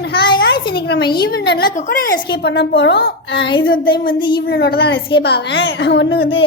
And hi guys, இன்னைக்கு நம்ம ஈவினில் கொக்கடையில் escape பண்ண போகிறோம். இது டைம் வந்து ஈவினோட தான் எஸ்கேப் ஆவேன். ஒன்று வந்து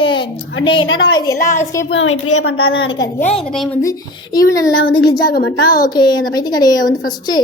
அப்படியே என்னடா இது எல்லா எஸ்கேப்பும் அவன் இப்படியே பண்ணுறாதான் நினைக்காதீங்க. இந்த டைம் வந்து ஈவினெல்லாம் வந்து கிளிச் ஆக மாட்டா. ஓகே, அந்த பைத்தியக்காரையை வந்து ஃபஸ்ட்டு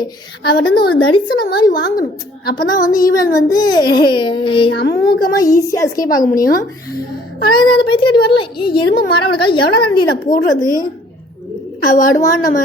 அவர்கிட்ட வந்து ஒரு தரிசனம் மாதிரி வாங்கணும். அப்போ தான் வந்து ஈவினன் வந்து அமூகமாக ஈஸியாக எஸ்கேப் ஆக முடியும். ஆனால் இந்த பைத்தியக்காரி வரல. எறும்பு மாறவனுக்காக எவ்வளோ தண்டியில் போடுறது? அவள் அடுவான் நம்ம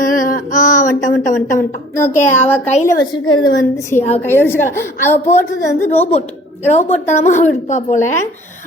வந்துட்டான். ஓகே, அவள் கையில் வச்சுருக்கிறது வந்து அவள் கையில் வச்சுக்கலாம். அவள் போடுறது வந்து ரோபோட் தனமாக இருப்பா போல்.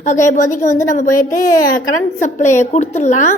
ஓகே, இப்போதைக்கு வந்து நம்ம போயிட்டு கரண்ட் சப்ளை கொடுத்துடலாம்.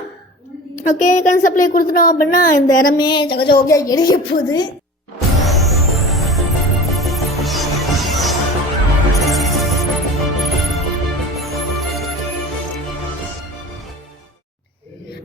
ஓகே, கரண்ட் சப்ளை கொடுத்துட்டோம் அப்படின்னா இந்த இடமே ஜகஜோகியாக எரிய போகுது.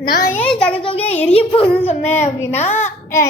நான் ஏன் ஜகஜோகியாக எரிய போகுதுன்னு சொன்னேன் அப்படின்னா,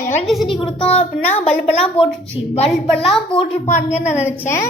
எலக்ட்ரிசிட்டி கொடுத்தோம் அப்படின்னா பல்பெல்லாம் போட்டிருப்பானுங்கன்னு நான் நினச்சேன்.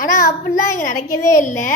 ஆனால் அப்படிலாம் இங்கே நடக்கவே இல்லை.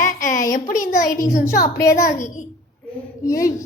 எப்படி இந்த லைட்டிங்ஸ் வந்துச்சோ அப்படியே தான் இருக்குது.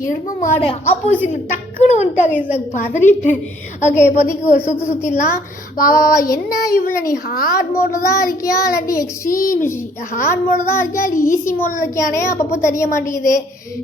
எருமை மாடு ஆப்போசிட்டில் டக்குன்னு வந்துட்டாங்க. பதறிட்டேன். ஓகே, இப்போதைக்கு ஒரு சுற்றிடலாம். வா என்ன இவ்வளோ நீ ஹார்ட் மோடில் தான் இருக்கியா இல்லாட்டி எக்ஸ்ட்ரீம் ஹார்ட் மோடில் தான் இருக்கியா இல்லை ஈஸி மோடில் இருக்கியானே அப்பப்போ தெரிய மாட்டேங்குது.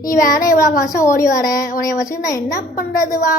நீ வேணா இவ்வளோ ஃபாஸ்ட்டாக ஓடி வர உனைய வச்சுக்கு நான் என்ன பண்ணுறது? வா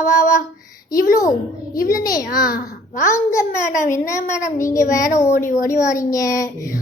இவ்வளோனே வாங்க மேடம். என்ன மேடம் நீங்கள் வேற ஓடி வாரீங்க?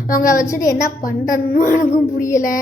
அவங்கள வச்சுட்டு என்ன பண்ணுறன்னு எனக்கும் புரியலை.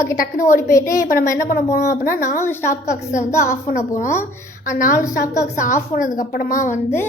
ஓகே, டக்குன்னு ஓடி போயிட்டு இப்போ நம்ம என்ன பண்ண போகிறோம் அப்படின்னா 4 ஸ்டாப் காக்ஸை வந்து ஆஃப் பண்ண போகிறோம். அந்த 4 ஸ்டாப் காக்ஸை ஆஃப் பண்ணதுக்கப்புறமா வந்து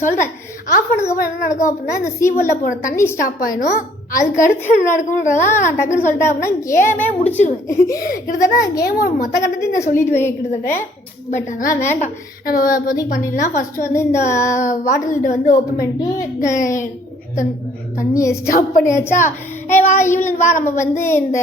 சொல்கிறேன். ஆஃப் பண்ணதுக்கப்புறம் என்ன நடக்கும் அப்படின்னா இந்த சீவலில் போகிற தண்ணி ஸ்டாப் ஆகிடும். அதுக்கு அடுத்து என்ன நடக்கும்ன்றதான் நான் டக்குன்னு சொல்லிட்டேன் அப்படின்னா கேமே முடிச்சிடுவேன். கிட்டத்தட்ட கேமோட மொத்த கட்டத்தையும் நான் சொல்லிடுவேன் கிட்டத்தட்ட. பட் அதெல்லாம் வேண்டாம், நம்ம இப்போதைக்கு பண்ணிடலாம். ஃபஸ்ட்டு வந்து இந்த வாட்டர் லிட்டை வந்து ஓப்பன் பண்ணிட்டு தண்ணியை ஸ்டாப் பண்ணியாச்சா? வா ஈவினிங் வா, நம்ம வந்து இந்த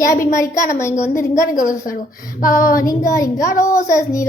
கேபின் மாதிரிக்கா நம்ம இங்கே வந்து ரிங்கா ரோசஸ் ஆடுவோம். வா ரிங்கா ரோசஸ். நீ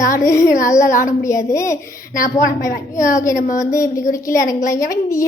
நல்லா ஆட முடியாது, நான் போகிறேன். ஓகே, நம்ம வந்து இப்படி கூட கீழே இறங்கலாம்.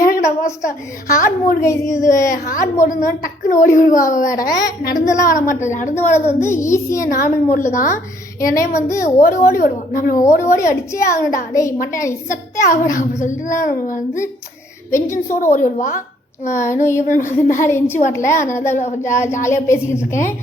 இறங்கடா ஃபாஸ்ட்டாக. ஹார்ட் மோடு கைஸ், இது ஹார்ட் மோடுன்னு டக்குன்னு ஓடி விடுவா. வேறு நடந்துலாம் ஆட மாட்டேன். நடந்து வர்றது வந்து ஈஸியாக நார்மல் மோடில் தான். என் நேம் வந்து ஓடி வருவான். நம்மளை ஓடி அடிச்சே ஆகணும்டா. டேய் மட்டை இசத்தே ஆகடா அப்படின்னு சொல்லிட்டு தான் நம்ம வந்து வெஞ்சன்ஸோடு ஓடி வருவா. இன்னும் ஈவினிங் வந்து மேலே எஞ்சி வரல, அதனால தான் ஜாலியாக பேசிக்கிட்டு இருக்கேன்.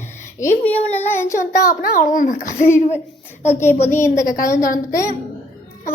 ஈவினிங்லாம் எஞ்சி வந்துட்டா அப்படின்னா அவ்வளோதான் நான் கதறிடுவேன். ஓகே, இப்போதையும் இந்த கதவை திறந்துட்டு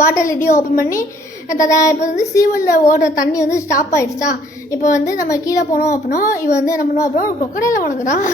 வாட்டர் லிட்டியும் ஓப்பன் பண்ணி இப்போ வந்து சீவலில் ஓடுற தண்ணி வந்து ஸ்டாப் ஆகிடுச்சா? இப்போ வந்து நம்ம கீழே போனோம் அப்படின்னா இவன் வந்து என்ன பண்ணுவோம் அப்புறம் கொக்கடையில் வணங்குறான்.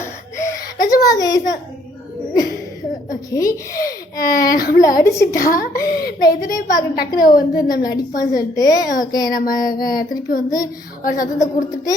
நிஜமாக ஓகே, நம்மளை அடிச்சுட்டா. நான் எதிரே பார்க்க டக்குனு வந்து நம்மளை அடிப்பான்னு சொல்லிட்டு ஓகே, நம்ம திருப்பி வந்து ஒரு சத்தத்தை கொடுத்துட்டு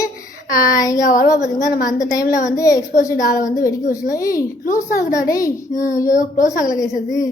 இங்கே வருவா. பார்த்திங்கன்னா நம்ம அந்த டைமில் வந்து எக்ஸ்போசிட் ஆளை வந்து வெடிக்க வச்சுலாம். க்ளோஸ் ஆகுடா டேய். ஐயோ, க்ளோஸ் ஆகலை கேசது.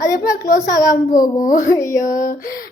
அது எப்போ க்ளோஸ் ஆகாமல் போகும்? ஐயோ,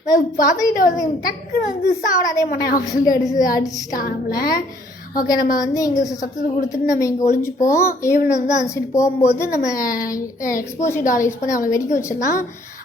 நான் பார்த்துக்கிட்டு வந்து டக்குன்னு வந்து சாப்பிடாதே மாட்டேன் அப்படின்னு சொல்லிட்டு அடிச்சுட்டான் நம்மளை. ஓகே, நம்ம வந்து இங்கே சத்தத்தை கொடுத்துட்டு நம்ம இங்கே ஒளிஞ்சுப்போம். ஈவினிங் வந்து அந்த சைடு போகும்போது நம்ம எக்ஸ்போசிட் ஆள் யூஸ் பண்ணி அவளை வெடிக்க வச்சிடலாம்.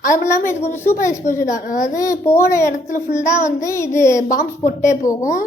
அதுவும் இல்லாமல் இது கொஞ்சம் சூப்பர் எக்ஸ்போசிட் ஆள், அதாவது போகிற இடத்துல ஃபுல்லாக வந்து இது பாம்ஸ் போட்டே போகும்.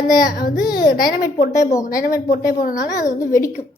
அந்த வந்து டைனமைட் போட்டே போகிறதுனால அது வந்து வெடிக்கும்.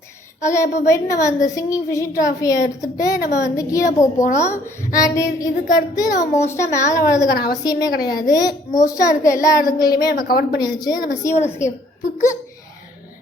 ஓகே, இப்போ போய்ட்டு நம்ம அந்த சிங்கிங் ஃபிஷிங் ட்ராஃபியை எடுத்துகிட்டு நம்ம வந்து கீழே போகிறோம். அண்ட் இதுக்கடுத்து நம்ம மோஸ்ட்டாக மேலே வர்றதுக்கான அவசியமே கிடையாது. மோஸ்ட்டாக இருக்க எல்லா இடங்கள்லையுமே நம்ம கவர் பண்ணியாச்சு. நம்ம சீவல் எஸ்கேப்புக்கு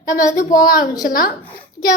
நம்ம வந்து போக ஆரம்பிச்சிடலாம்.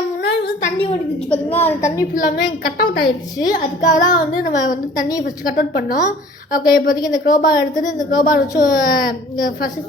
முன்னாடி வந்து தண்ணி ஓடிடுச்சு பார்த்திங்கன்னா, அந்த தண்ணி ஃபுல்லாமே கட் அவுட் ஆகிடுச்சு. அதுக்காக தான் வந்து நம்ம வந்து தண்ணியை ஃபஸ்ட்டு கட் அவுட் பண்ணோம். ஓகே, இப்போதைக்கு இந்த க்ரோபார் எடுத்துகிட்டு இந்த க்ரோபார் வச்சு இந்த ஃபஸ்ட்டு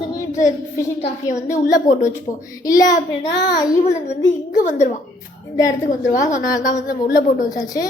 ஃபிஷிங் ட்ராஃபியை வந்து உள்ளே போட்டு வச்சுப்போம். இல்லை அப்படின்னா ஈவினிங் வந்து இங்கே வந்துடுவான், இந்த இடத்துக்கு வந்துடுவா. ஸோ அதனால தான் வந்து நம்ம உள்ளே போட்டு வச்சாச்சு.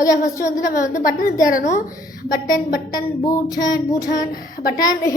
ஓகே, ஃபஸ்ட்டு வந்து நம்ம வந்து பட்டன் தேடணும். பட்டன் பட்டன்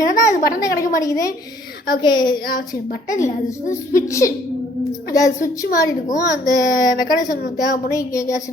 ஏன்னா அது பட்டனே கிடைக்க மாட்டேங்குது. ஓகே, சரி பட்டன் இல்லை, அது வந்து ஸ்விட்சு. அது சுவிட்ச் மாதிரி இருக்கும். அந்த மெக்கானிசம் தேவைப்படும். இங்கே கேஸ்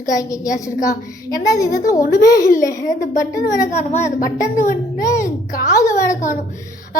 இருக்கா ஏன்னா அது இடத்துல ஒன்றுமே இல்லை. இந்த பட்டன் வேலை காணுமா? அந்த பட்டன் வந்து காது வேலை காணும்.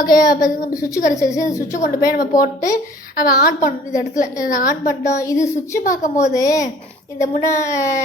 ஓகே, அப்போ நம்ம சுவிட்சு கிடச்சிருச்சு. இந்த சுவிட்சை கொண்டு போய் நம்ம போட்டு நம்ம ஆன் பண்ணணும். இந்த இடத்துல ஆன் பண்ணிட்டோம். இது சுவிட்சு பார்க்கும்போது இந்த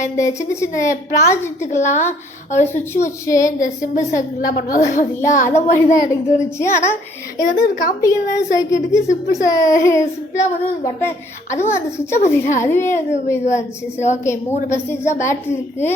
இந்த சின்ன ப்ராஜெக்ட்டுக்கெல்லாம் ஒரு சுவிட்ச் வச்சு இந்த சிம்பிள் சர்க்கிள்லாம் பண்ணுவாங்க பார்த்தீங்களா, அதை மாதிரி தான் எனக்கு தோணுச்சு. ஆனால் இது வந்து ஒரு காம்ப்ளிகேட்டான சர்க்கியூட்டுக்கு சிம்பிளாக வந்து பட்டன், அதுவும் அந்த சுவிட்சை பார்த்தீங்கன்னா அதுவே வந்து இதுவாக இருந்துச்சு. சரி, ஓகே, 3% தான் பேட்ரி இருக்குது.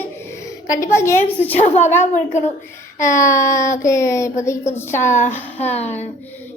கண்டிப்பாக கேம் சுவிட்ச் ஆஃப் ஆகாமல் இருக்கணும். ஓகே, இப்போதைக்கு கொஞ்சம்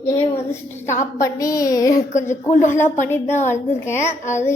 கேம் வந்து ஸ்டாப் பண்ணி கொஞ்சம் கூல்டவுன்லாம் பண்ணிட்டு தான் வந்திருக்கேன். அது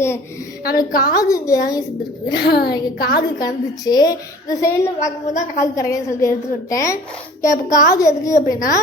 நம்மளுக்கு காகு இங்கே தாங்க செஞ்சுருக்கு. இங்கே காகு கறந்துச்சு. இந்த சைடில் பார்க்கும்போது தான் காகு கிடைக்குன்னு சொல்லிட்டு எடுத்துகிட்டு வந்துட்டேன். இப்போ காகு எதுக்கு அப்படின்னா,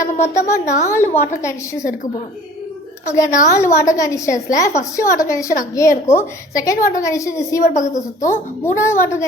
நம்ம மொத்தமாக 4 வாட்டர் கேனிஸ்டர்ஸ் எடுக்க போகிறோம். ஓகே, 4 வாட்டர் கேனிஸ்டர்ஸில் ஃபஸ்ட்டு வாட்டர் கேனிஸ்டர் அங்கேயே இருக்கும், செகண்ட் வாட்டர் கேனிஸ்டர் இந்த சீவர் பக்கத்தில் சுற்றும், 3வது வாட்டர்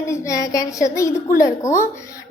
கேனிஸ்டர் வந்து இதுக்குள்ளே இருக்கும்,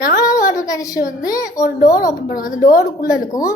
4வது வாட்டர் கேனிஸ்டர் வந்து ஒரு டோர் ஓப்பன் பண்ணுவோம், அந்த டோருக்குள்ளே இருக்கும்.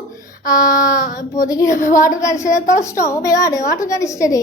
இப்போதைக்கு நம்ம வாட்டர் கேனிஸ்டரை தொலைச்சிட்டோம். ஓமே காடு வாட்டர் கேனிஸ்டரு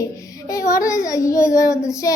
வாட்டர் ஐயோ இது வேறு வந்துருச்சு.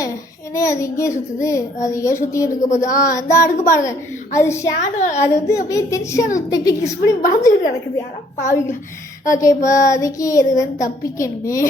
என்ன அது இங்கேயே சுற்றுது, அது இங்கேயே சுற்றிட்டு இருக்க போகுது. அந்த அடுக்கு பாருங்கள், அது ஷேடோ, அது வந்து அப்படியே டென்ஷன் டெக்னிக்ஸ் பண்ணி மறந்துக்கிட்டு கிடக்குது. ஆனால் பாவிக்கலாம். ஓகே, இப்போ அதுக்கு இதுலேருந்து தப்பிக்கணுமே.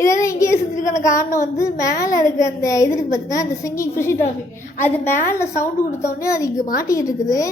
இதெல்லாம் இங்கேயே சுற்றிருக்கான காரணம் வந்து மேலே இருக்கிற அந்த இது இருக்குது பார்த்தீங்கன்னா, அந்த சிங்கிங் ஃபிஷி ட்ராஃபி, அது மேலே சவுண்டு கொடுத்தோடனே அது இங்கே மாட்டிக்கிட்டு இருக்குது.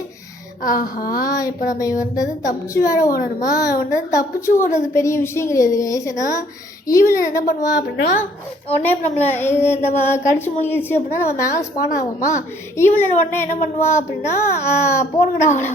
ஆஹா, இப்போ நம்ம இவன்றது தப்பிச்சு வேறு ஓடணுமா? இவன்றது தப்பிச்சு ஓடுறது பெரிய விஷயம் கிடையாது. ஏன்னா ஈவிலன் என்ன பண்ணுவான் அப்படின்னா, உடனே இப்போ நம்ம கடிச்சு முழுகிடுச்சு அப்படின்னா நம்ம மேலே ஸ்பான் ஆகுமா? ஈவிலன் உடனே என்ன பண்ணுவான் அப்படின்னா, போனுங்கடா அவனை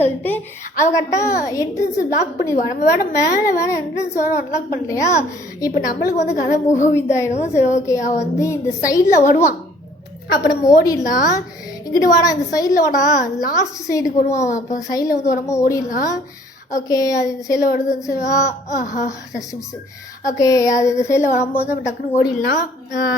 சொல்லிட்டு அவன் கரெக்டாக என்ட்ரன்ஸு பிளாக் பண்ணிடுவான். நம்ம மேலே என்ட்ரன்ஸ் வேறு அன்லாக் பண்ணலையா? இப்போ நம்மளுக்கு வந்து கதை மூவ் இதாகிடும். சரி, ஓகே, அவன் வந்து இந்த சைடில் வருவான். அப்போ நம்ம ஓடிடலாம். இங்கிட்டு வாடா, இந்த சைடில் வாடா, லாஸ்ட் சைடுக்கு வருவான். அப்போ சைடில் வந்து உடம்பு ஓடிடலாம். ஓகே, அது இந்த சைடில் வருது, இந்த சைடு ஆஹா ஜஸ்ட் மிஸ்ஸு. ஓகே, அது இந்த சைடில் வரும்போது நம்ம டக்குன்னு ஓடிடலாம்.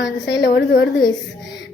இந்த சைடில் வருது கைஸ்.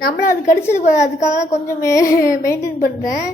நம்மளும் அது கடிச்சது, அதுக்காக தான் கொஞ்சம் மெயின்டைன் பண்ணுறேன்.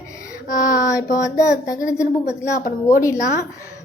இப்போ வந்து அது டக்குன்னு திரும்ப பார்த்திங்களா, அப்போ நம்ம ஓடிடலாம்.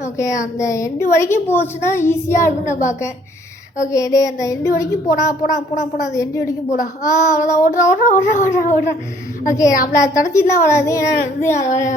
ஓகே, அந்த எண்டு வரைக்கும் போச்சுன்னா ஈஸியாக இருக்குன்னு நான் பார்க்கேன். ஓகே, டே அந்த எண்டு வரைக்கும் போடா அந்த எண்டு வரைக்கும் போடா. அவ்வளோதான், ஓடுறான். ஓகே, நம்மளை தடத்திலாம் வராது. ஏன்னா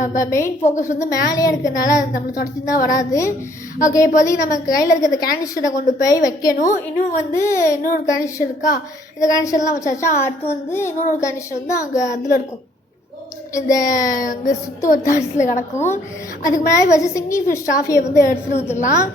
வந்து மெயின் ஃபோக்கஸ் வந்து மேலேயே இருக்கிறதுனால நம்மளை தடத்தி தான் வராது. ஓகே, இப்போதைக்கு நம்ம கையில் இருக்கிற இந்த கேனிஸ்டரை கொண்டு போய் வைக்கணும். இன்னும் வந்து இன்னொரு கேனிஸ்டர் இருக்கா, இந்த கேனிஸ்டர்லாம் வச்சாச்சா. அடுத்து வந்து இன்னொரு கேனிஸ்டர் வந்து அங்கே அதில் இருக்கும், இந்த சுற்று வட்டாரத்தில் கிடக்கும். அதுக்கு முன்னாடி வச்சு சிங்கிங் ஃபிஷ் ட்ராஃபியை வந்து எடுத்துகிட்டு வந்துடலாம்.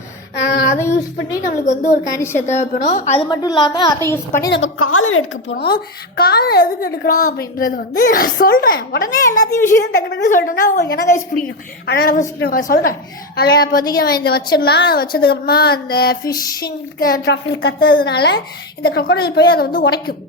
அதை யூஸ் பண்ணி நம்மளுக்கு வந்து ஒரு கேனிஸ்டர் தேவைப்படும். அது மட்டும் இல்லாமல் அதை யூஸ் பண்ணி நம்ம காலர் எடுக்க போகிறோம். காலர் எதுக்கு எடுக்கிறோம் அப்படின்றது வந்து நான் சொல்கிறேன். உடனே எல்லாத்தையும் விஷயம் டக்கு சொல்லிட்டேன்னா உங்களுக்கு என்ன கைஸ் பிடிக்கும். அதனால் ஃபஸ்ட்டு சொல்கிறேன். அதில் இப்போதைக்கு நம்ம இந்த வச்சதுக்கப்புறமா அந்த ஃபிஷ்ஷிங் ட்ராஃபில் கத்துறதுனால இந்த க்ரொக்கடைல் போய் அதை வந்து உடைக்கும்.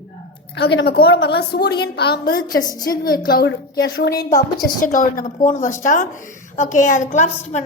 ஓகே, நம்ம கோடை மாதிரிலாம் சூரியன் பாம்பு செஸ்ட்டு க்ளவுடு, சூரியன் பாம்பு செஸ்ட்டு க்ளவுடு நம்ம போகணும் ஃபஸ்ட்டாக. ஓகே, அது கொலாப்ஸ் பண்ண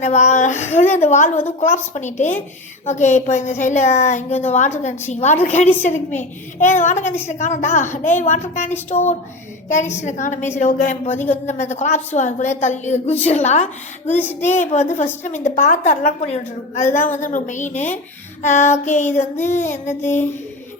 அந்த வால் வந்து கொலாப்ஸ் பண்ணிவிட்டு, ஓகே, இப்போ இந்த சைடில் இங்கே வந்து வாட்டர் கேனிஸ்டர் இருக்குமே. அந்த வாட்டர் கேனிஸ்டர் காணோம்டா. வாட்டர் கேனிஸ்டர் காணுமே. சரி, ஓகே, இப்போதைக்கு வந்து நம்ம இந்த கொலாப்ஸ் வால்குள்ளே தள்ளி குதிச்சுட்டு இப்போ வந்து ஃபஸ்ட்டு நம்ம இந்த பார்த்து அன்லாக் பண்ணி விட்டுருவோம். அதுதான் வந்து நம்ம மெயின். ஓகே, இது வந்து என்னது,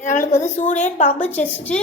நம்மளுக்கு வந்து சூரியன் பாம்பு செஸ்ட்டு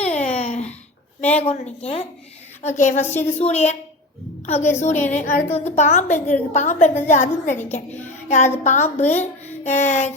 மேகம்னு நினைக்கிறேன். ஓகே, ஃபஸ்ட்டு இது சூரியன். ஓகே, சூரியன். அடுத்து வந்து பாம்பு எங்கே இருக்குது, பாம்பு என்னது அதுன்னு நினைக்கிறேன். அது பாம்பு.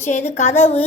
சரி, இது கதவு.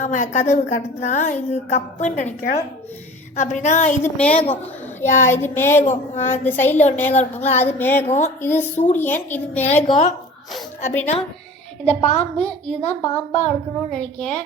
ஆமாம், கதவு கட்டுனா இது கப்புன்னு நினைக்கிறேன். அப்படின்னா இது மேகம். இது மேகம். இந்த சைடில் ஒரு மேகம் இருக்காங்களா, அது மேகம். இது சூரியன், இது மேகம். அப்படின்னா இந்த பாம்பு, இதுதான் பாம்பாக இருக்கணும்னு நினைக்கிறேன்.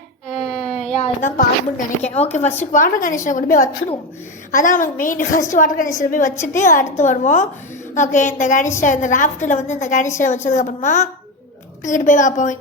இதுதான் பாம்புன்னு நினைக்கிறேன். ஓகே, ஃபஸ்ட்டு வாட்டர் கேனிஸ்டரை கொண்டு போய் வச்சுடுவோம். அதான் நமக்கு மெயின். ஃபஸ்ட்டு வாட்டர் கேனிஸ்டரை போய் வச்சுட்டு அடுத்து வருவோம். ஓகே, இந்த கேனிஸ்டர், இந்த ராஃப்ட்டில் வந்து இந்த கேனிஸ்டரை வச்சதுக்கப்புறமா இங்கிட்டு போய் பார்ப்போம்.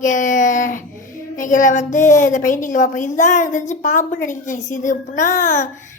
இங்கே வந்து இந்த பெயிண்டிங்கில் பார்ப்போம். இதுதான் எனக்கு தெரிஞ்சு பாம்புன்னு நினைக்கிறேன். இது அப்படின்னா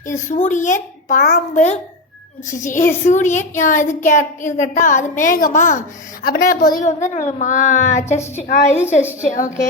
இது சூரியன் பாம்பு சூரியன். இது கரெக்டா, அது மேகமா? அப்படின்னா இப்போதைக்கு வந்து செஸ்ட்டு, இது செஸ்ட்டு. ஓகே,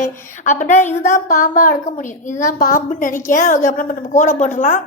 அப்படின்னா இதுதான் பாம்பாக இருக்க முடியும். இதுதான் பாம்புன்னு நினைக்கிறேன். ஓகே, அப்புறம் நம்ம கோடை போட்டுடலாம்.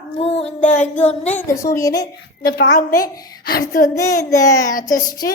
இந்த இங்கே ஒன்று, இந்த சூரியன், இந்த பாம்பு, அடுத்து வந்து இந்த செஸ்ட்டு,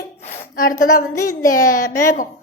அடுத்ததான் வந்து இந்த மேகம்.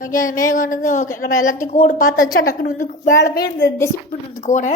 ஓகே, மேகம் வந்து ஓகே, நம்ம எல்லாத்தையும் கோடு பார்த்து வச்சா டக்குன்னு வந்து வேலை போய் இந்த டெசிட் பண்ணுறது கோடை.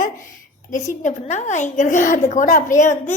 டெசிட் அப்படின்னா இங்கே இருக்கிற அந்த கோடை அப்படியே வந்து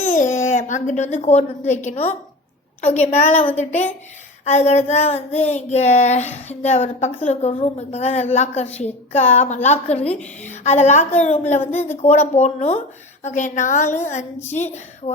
அங்கிட்டு வந்து கோடு வந்து வைக்கணும். ஓகே, மேலே வந்துட்டு அதுக்கடுத்து தான் வந்து இங்கே இந்த ஒரு பக்கத்தில் இருக்கிற ரூம் இருக்குது, லாக்கர் ஆமாம் லாக்கரு. அந்த லாக்கர் ரூமில் வந்து இந்த கோடை போடணும். ஓகே, 4 5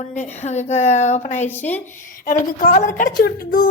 1 ஓகே, ஓப்பன் ஆயிடுச்சு. எனக்கு காலர் கிடச்சி விட்டுது.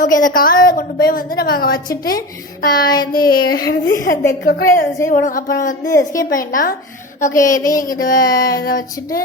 ஓகே, அந்த காலரை கொண்டு போய் வந்து நம்ம அங்கே வச்சுட்டு அந்த க்ரொக்கடைல் சரி வரும். அப்புறம் வந்து எஸ்கேப் ஆகிடலாம். ஓகே இதே இதை வச்சுட்டு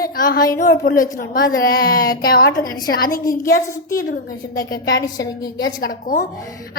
இன்னொரு பொருள் வச்சுருவோமா அதில் வாட்டர் கேனிஸ்டர் அது இங்கே எங்கேயாச்சும் சுற்றி இருக்குங்க. இந்த கேனிஸ்டர் இங்கே எங்கேயாச்சும் கிடக்கும்.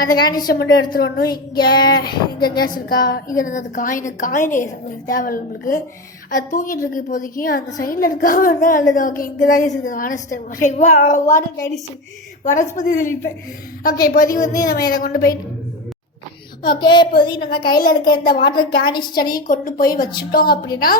அந்த கேனிஸ்டர் மட்டும் எடுத்துகிட்டு வரணும். இங்கே எங்கேயாச்சும் இருக்கா? இது அது காயின் தேவை நம்மளுக்கு. அது தூங்கிட்டு இருக்கு இப்போதைக்கு. அந்த சைடில் இருக்காம இருந்தால் நல்லது. ஓகே இங்கே தான் இருக்குது வானஸ்டர். ஓகே வாட்டர் கேனிஸ்டர் வனஸ்பதி சொல்லியிருப்பேன். ஓகே இப்போதைக்கு நம்ம இதை கொண்டு போயிட்டு ஓகே இப்போதைக்கு நம்ம கையில் இருக்க இந்த வாட்டர் கேனிஸ்டரையும் கொண்டு போய் வச்சுட்டோம் அப்படின்னா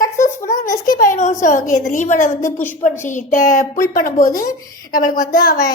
சக்ஸஸ்ஃபுல்லாக எஸ்கேப் ஆகிடும். ஸோ ஓகே இந்த லீவரை புஷ் புல் பண்ணும்போது நம்மளுக்கு அவன்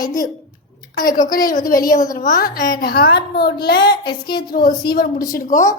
அந்த crocodile வெளியே வந்துடுவான். அண்ட் ஹார்ட் மோடில் எஸ்கேப் த்ரூ சீவர் முடிச்சிருக்கோம்.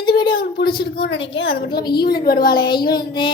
இந்த வீடியோ உங்களுக்கு பிடிச்சிருக்கும்னு நினைக்கிறேன். அது மட்டும் இல்லாமல் ஈவிலன் வருவாளே ஈவிலன்னு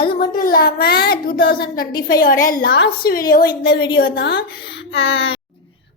அது மட்டும் இல்லாமல் 2025 லாஸ்ட் வீடியோவும் இந்த வீடியோ தான்.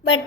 பட்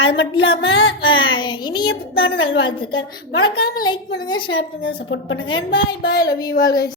அது மட்டும் இல்லாமல் இனிய புத்தாண்டு நல்வாழ்த்துக்கள். மறக்காமல் லைக் பண்ணுங்கள், ஷேர் பண்ணுங்கள், சப்போர்ட் பண்ணுங்கள். பாய் பாய், லவ் யூ ஆல் கைஸ்.